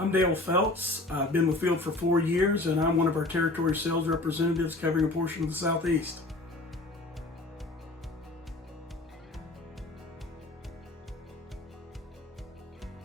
I'm Dale Feltz. I've been with Field for 4 years, and I'm one of our territory sales representatives covering a portion of the Southeast.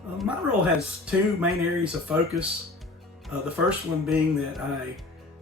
My role has two main areas of focus. The first one being that I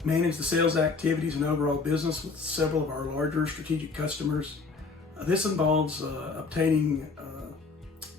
manage the sales activities and overall business with several of our larger strategic customers. This involves obtaining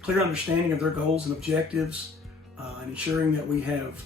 clear understanding of their goals and objectives, and ensuring that we have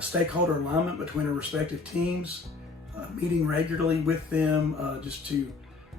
stakeholder alignment between our respective teams, meeting regularly with them just to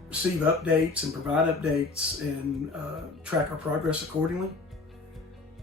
receive updates and provide updates and track our progress accordingly.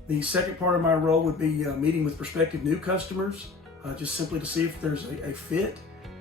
The second part of my role would be meeting with prospective new customers, just simply to see if there's a fit,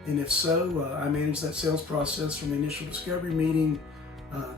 and if so, I manage that sales process from the initial discovery meeting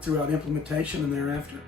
throughout implementation and thereafter.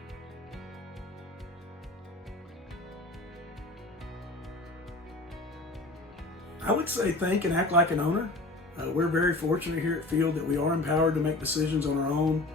I would say think and act like an owner. We're very fortunate here at Field that we are empowered to make decisions on our own.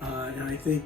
And I think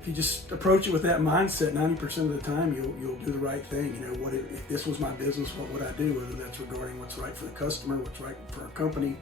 if you just approach it with that mindset, 90% of the time you'll do the right thing. You know, if this was my business, what would I do? Whether that's regarding what's right for the customer, what's right for our company,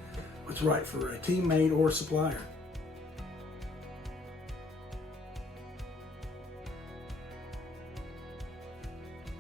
what's right for a teammate or a supplier.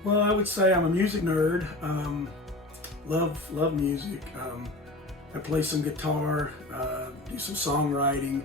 Well, I would say I'm a music nerd. Love music. I play some guitar, do some songwriting.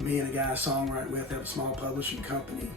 Me and a guy I songwrite with have a small publishing company.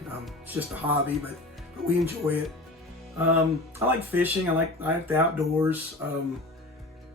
It's just a hobby, but we enjoy it. I like fishing. I like the outdoors.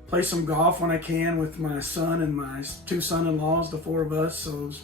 Play some golf when I can with my son and my two son-in-laws, the four of us. So as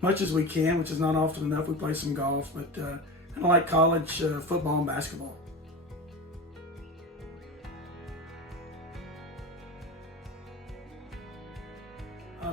much as we can, which is not often enough, we play some golf. But I like college football and basketball.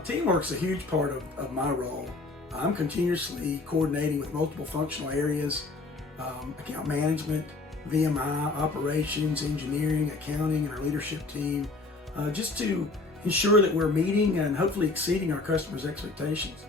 Teamwork's a huge part of my role. I'm continuously coordinating with multiple functional areas, account management, VMI, operations, engineering, accounting, and our leadership team, just to ensure that we're meeting and hopefully exceeding our customers' expectations.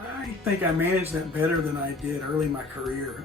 I think I managed that better than I did early in my career.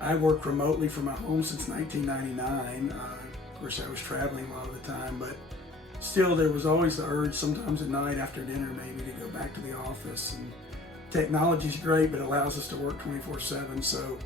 I worked remotely from my home since 1999. Of course, I was traveling a lot of the time, but still there was always the urge sometimes at night after dinner maybe to go back to the office. And technology's great, but it allows us to work 24/7. So,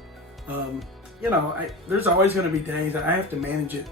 there's always going to be days I have to manage it,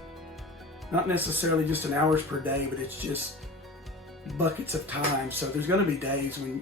not necessarily just in hours per day, but it's just buckets of time. So there's going to be days when,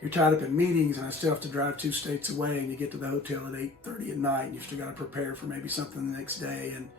you're tied up in meetings and I still have to drive 2 states away, and you get to the hotel at 8:30 at night and you've still got to prepare for maybe something the next day, and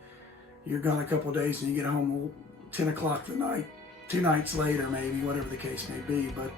you're gone a couple of days and you get home 10 o'clock the night, 2 nights later maybe, whatever the case may be. But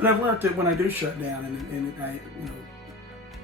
I've learned that when I do shut down and I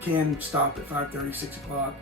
can stop at 5:30, 6 o'clock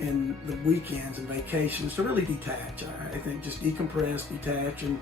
and the weekends and vacations to really detach. I think just decompress, detach, and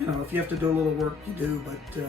if you have to do a little work, you do, but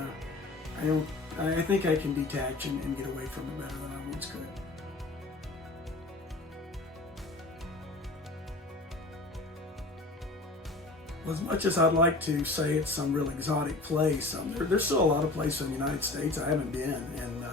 I think I can detach and get away from it better than I once could. Well, as much as I'd like to say it's some real exotic place, there's still a lot of places in the United States I haven't been. And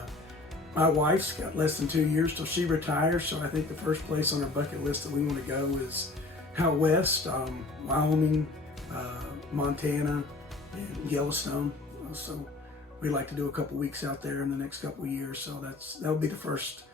my wife's got less than 2 years till she retires, so I think the first place on our bucket list that we want to go is out west, Wyoming, Montana, and Yellowstone. So we'd like to do a couple weeks out there in the next couple of years, so that'll be the first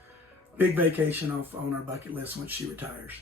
big vacation on our bucket list once she retires.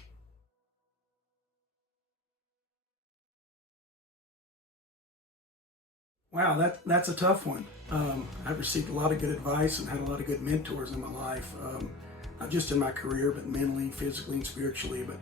Wow, that's a tough one. I've received a lot of good advice and had a lot of good mentors in my life, not just in my career, but mentally, physically, and spiritually. But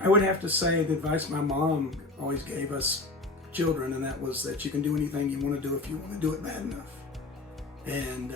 I would have to say the advice my mom always gave us children, and that was that you can do anything you want to do if you want to do it bad enough. And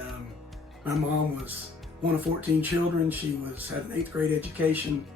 my mom was one of 14 children. She had an 8th grade education,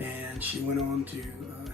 and she went on to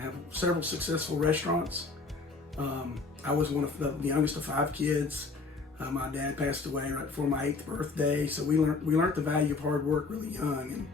have several successful restaurants. I was one of the youngest of 5 kids. My dad passed away right before my 8th birthday, so we learned the value of hard work really young. And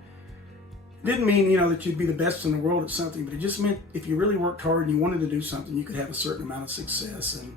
it didn't mean that you'd be the best in the world at something, but it just meant if you really worked hard and you wanted to do something, you could have a certain amount of success. And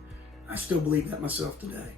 I still believe that myself today.